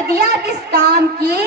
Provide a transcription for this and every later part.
नदियां किस काम की,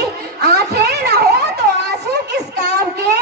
आंखें न हो तो आंसू किस काम के,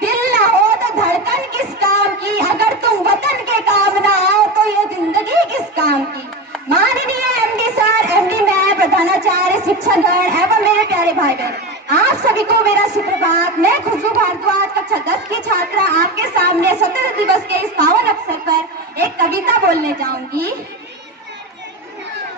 दिल न हो तो धड़कन किस काम की, अगर तुम वतन के काम ना आओ तो ये जिंदगी किस काम की। माननीय एमडी सर, एमडी मैम, प्रधानाचार्य, शिक्षकगण एवं मेरे प्यारे भाई बहन, आप सभी को मेरा सुप्रभात। मैं खुशबू भारद्वाज, कक्षा 10 की छात्रा, आपके सामने स्वतंत्रता दिवस के इस पावन अवसर पर एक कविता बोलने जाऊंगी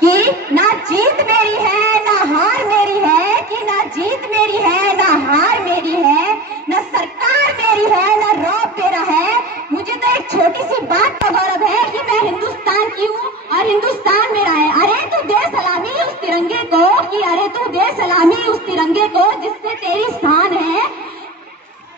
कि ना जीत मेरी है ना हार मेरी है, कि ना जीत मेरी है ना हार मेरी है, ना सरकार मेरी है ना रौब तेरा है। मुझे तो एक छोटी सी बात का गौरव है कि मैं हिंदुस्तान की हूँ और हिंदुस्तान मेरा है। अरे तू दे सलामी उस तिरंगे को, कि अरे तू दे सलामी उस तिरंगे को जिससे तेरी शान है।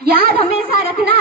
याद हमेशा रखना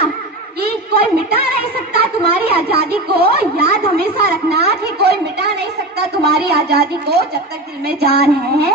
कि कोई मिटा नहीं सकता तुम्हारी आजादी को, याद हमेशा रखना कि कोई मिटा नहीं सकता तुम्हारी आजादी को जब तक दिल में जान है।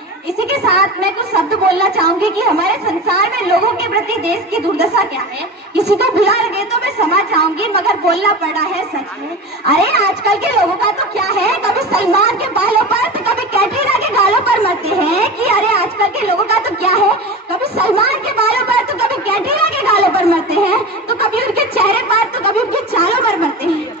इसी के साथ मैं कुछ शब्द बोलना चाहूंगी कि हमारे संसार में लोगों के प्रति देश की दुर्दशा क्या है। किसी को बुरा लगे तो मैं क्षमा चाहूंगी, मगर बोलना पड़ा है, सच है। अरे आजकल के लोगों का तो क्या है, कभी सलमान के बालों पर तो कभी कैटरीना के गालों पर मरते हैं। कि अरे आजकल के लोगों का तो क्या है, कभी सलमान के बालों पर तो कभी कैटरीना के गालों पर मरते हैं, तो कभी उनके चेहरे पर तो कभी उनके चालों पर मरते हैं।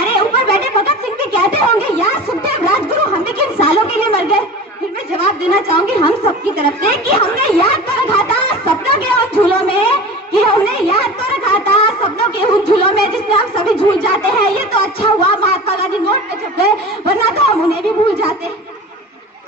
अरे ऊपर बैठे भगत सिंह भी कहते होंगे, यार सुखदेव राजगुरु हम भी किन सालों के लिए मर गए। फिर मैं जवाब देना चाहूंगी हम सबकी तरफ से कि हमने याद तो रखा था सपनों के उन झूलों में, कि हमने याद तो रखा था सपनों के उन झूलों में जिसमें हम सभी झूल जाते हैं। ये तो अच्छा हुआ महात्मा गांधी नोट पे छप गए, वरना तो हम उन्हें भी भूल जाते।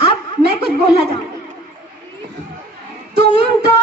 अब मैं कुछ बोलना चाहूंगी। तुम तो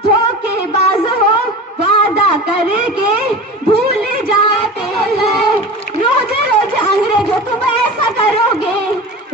धोखेबाज हो, वादा करके भूल जाते हैं, रोज रोज अंग्रेजों तुम ऐसा करोगे,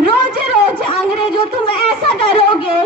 रोज रोज अंग्रेजों तुम ऐसा करोगे,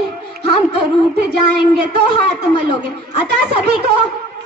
हम तो रूठ जाएंगे तो हाथ मलोगे। अतः सभी को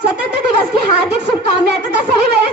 स्वतंत्रता दिवस की हार्दिक शुभकामनाएं तथा सभी मेरे